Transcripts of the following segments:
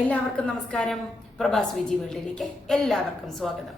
എല്ലാവർക്കും നമസ്കാരം. പ്രഭാസ് വിജി വേൾഡിലേക്ക് എല്ലാവർക്കും സ്വാഗതം.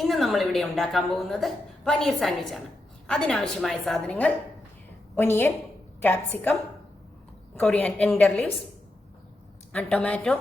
ഇന്ന് നമ്മൾ ഇവിടെ ഉണ്ടാക്കാൻ പോകുന്നത് പനീർ സാൻഡ്വിച്ച് ആണ്. അതിനാവശ്യമായ സാധനങ്ങൾ: onion, capsicum, coriander leaves, tomato,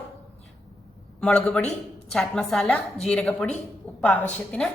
മുളക് പൊടി, ചാറ്റ് മസാല, ജീരകപ്പൊടി, ഉപ്പ് ആവശ്യത്തിന്,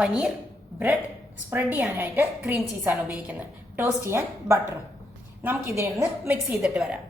പനീർ, ബ്രെഡ്, സ്പ്രെഡ് ചെയ്യാനായിട്ട് ക്രീം ചീസാണ് ഉപയോഗിക്കുന്നത്, ടോസ്റ്റ് ചെയ്യാൻ ബട്ടറും. നമുക്കിതിനെ ഒന്ന് മിക്സ് ചെയ്തിട്ട് വരാം.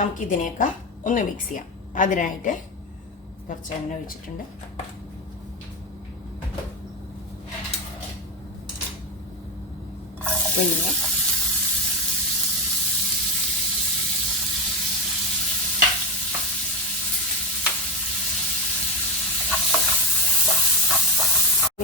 നമുക്കിതിനെയൊക്കെ ഒന്ന് മിക്സ് ചെയ്യാം. അതിനായിട്ട് കുറച്ച് എണ്ണ ഒഴിച്ചിട്ടുണ്ട്. പിന്നെ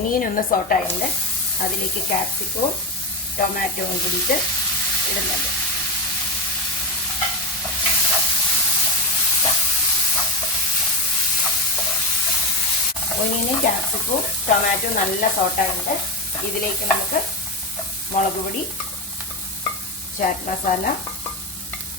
മീനൊന്ന് സോട്ടായിട്ടുണ്ട്. അതിലേക്ക് കാപ്സിക്കവും ടൊമാറ്റോവും കൂടിയിട്ട് ഇടുന്നുണ്ട്. ഒനിയനും കാപ്സിക്കവും ടൊമാറ്റോ നല്ല സോട്ടായിട്ടുണ്ട്. ഇതിലേക്ക് നമുക്ക് മുളക് പൊടി, ചാറ്റ് മസാല,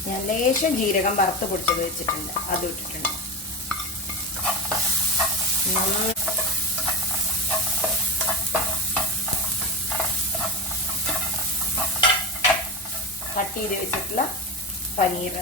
ഞാൻ ലേശം ജീരകം വറുത്ത് പൊടിച്ചത് വെച്ചിട്ടുണ്ട്, അത് ഇട്ടിട്ടുണ്ട്. കട്ട് ചെയ്ത് വെച്ചിട്ടുള്ള പനീർ,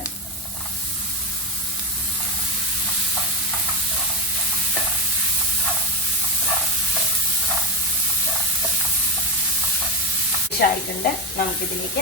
ആയിട്ടുണ്ട്. നമുക്കിതിലേക്ക്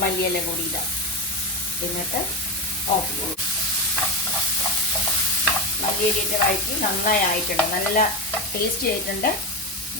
മല്ലിയില കൂടി ഇടാം. എന്നിട്ട് ഓഫ് ചെയ്യും. മല്ലിയിലിട്ട് വഴറ്റി നന്നായി ആയിട്ടുണ്ട്, നല്ല ടേസ്റ്റി ആയിട്ടുണ്ട്.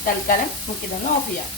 തൽക്കാലം നമുക്കിതൊന്ന് ഓഫ് ചെയ്യാം.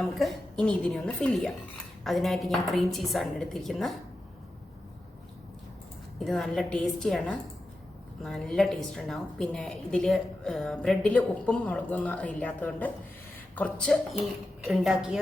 നമുക്ക് ഇനി ഇതിനെ ഒന്ന് ഫില്ല് ചെയ്യാം. അതിനായിട്ട് ഞാൻ ക്രീം ചീസാണ് എടുത്തിരിക്കുന്നത്. ഇത് നല്ല ടേസ്റ്റിയാണ്, നല്ല ടേസ്റ്റ് ഉണ്ടാവും. പിന്നെ ഇതിൽ ബ്രെഡിൽ ഉപ്പും മുളകൊന്നും ഇല്ലാത്തതുകൊണ്ട് കുറച്ച് ഈ ഉണ്ടാക്കിയ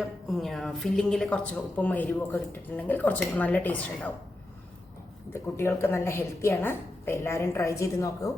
ഫില്ലിങ്ങിൽ കുറച്ച് ഉപ്പും എരിവും ഒക്കെ ഇട്ടിട്ടുണ്ടെങ്കിൽ കുറച്ച് നല്ല ടേസ്റ്റ് ഉണ്ടാവും. ഇത് കുട്ടികൾക്ക് നല്ല ഹെൽത്തിയാണ്. അപ്പോൾ എല്ലാവരും ട്രൈ ചെയ്ത് നോക്കൂ.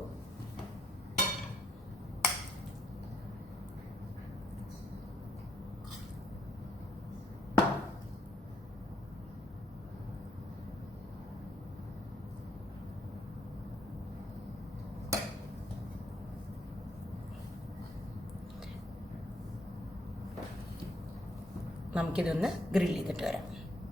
നമുക്കിതൊന്ന് ഗ്രിൽ ചെയ്തിട്ട് വരാം.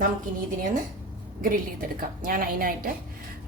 നമുക്കിനി ഇതിനെ ഒന്ന് ഗ്രിൽ ചെയ്തെടുക്കാം. ഞാൻ അതിനായിട്ട്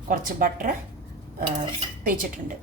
കുറച്ച് ബട്ടർ തേച്ചിട്ടുണ്ട്.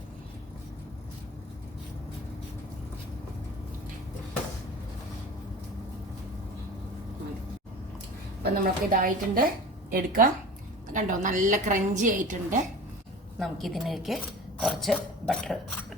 അപ്പം നമുക്കിതായിട്ടുണ്ട്, എടുക്കാം. കണ്ടോ, നല്ല ക്രഞ്ചി ആയിട്ടുണ്ട്. നമുക്കിതിലേക്ക് കുറച്ച് ബട്ടർ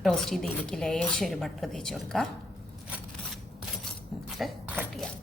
ടോസ്റ്റ് ചെയ്തതിലേക്ക് ലേശം ഒരു ബട്ടർ തേച്ച് കൊടുക്കാം. കട്ട് ചെയ്യാം.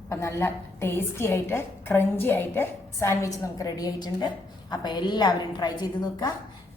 അപ്പം നല്ല ടേസ്റ്റി ആയിട്ട് ക്രഞ്ചി ആയിട്ട് സാൻഡ്വിച്ച് നമുക്ക് റെഡി ആയിട്ടുണ്ട്. അപ്പം എല്ലാവരും ട്രൈ ചെയ്ത് നോക്കുക.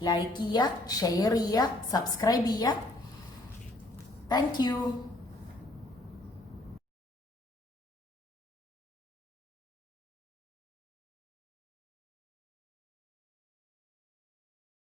ലൈക്ക് ചെയ്യുക, ഷെയർ ചെയ്യുക, സബ്സ്ക്രൈബ് ചെയ്യുക. Thank you.